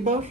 bar.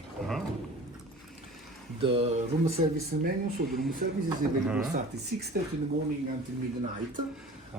The room service menu, so the room service is available starting 6:30 in the morning until midnight.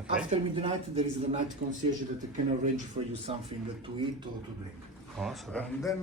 After midnight, there is the night concierge that can arrange for you something to eat or to drink. And then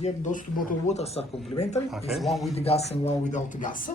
here, those two bottles of water are complimentary. It's one with gas and one without gas.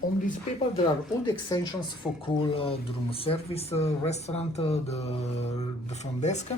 On this paper, there are all the extensions for call the room service, restaurant, the front desk.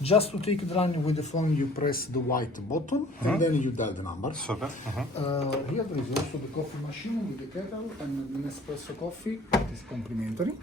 Just to take the line with the phone, you press the white button and then you dial the number. Super. Here there is also the coffee machine with the kettle and the Nespresso coffee. It is complimentary.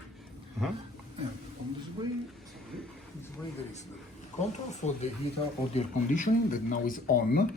And on this way there is the control for the heater or the air conditioning that now is on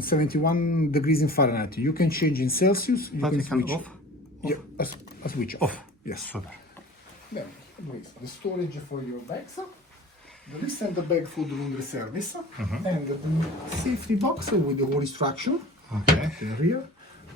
71 degrees in Fahrenheit. You can change in Celsius. You But can you can switch off? Yeah, a switch off. Yes. Super. Then there is the storage for your bags. The list and the bag for the laundry service. And the safety box with the whole instruction. Okay. Here.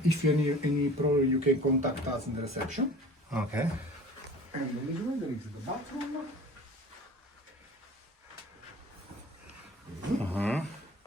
If you need any problem, you can contact us in the reception. Okay. And in this way, there is the bathroom.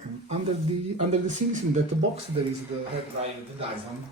And under the sinks in that box, there is the hair dryer, the Dyson.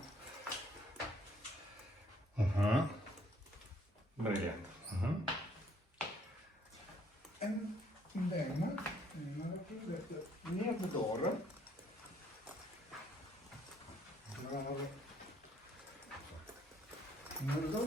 Brilliant. And then near the door,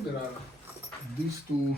there are these two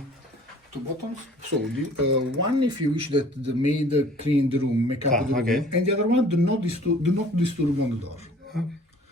buttons. So one, if you wish that the maid clean the room, make up the room, and the other one, do not disturb on the door.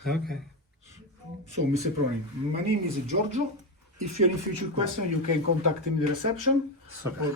Okay. So, Mr. Proni, my name is Giorgio. If you have any future question, you can contact me in the reception. Super. Or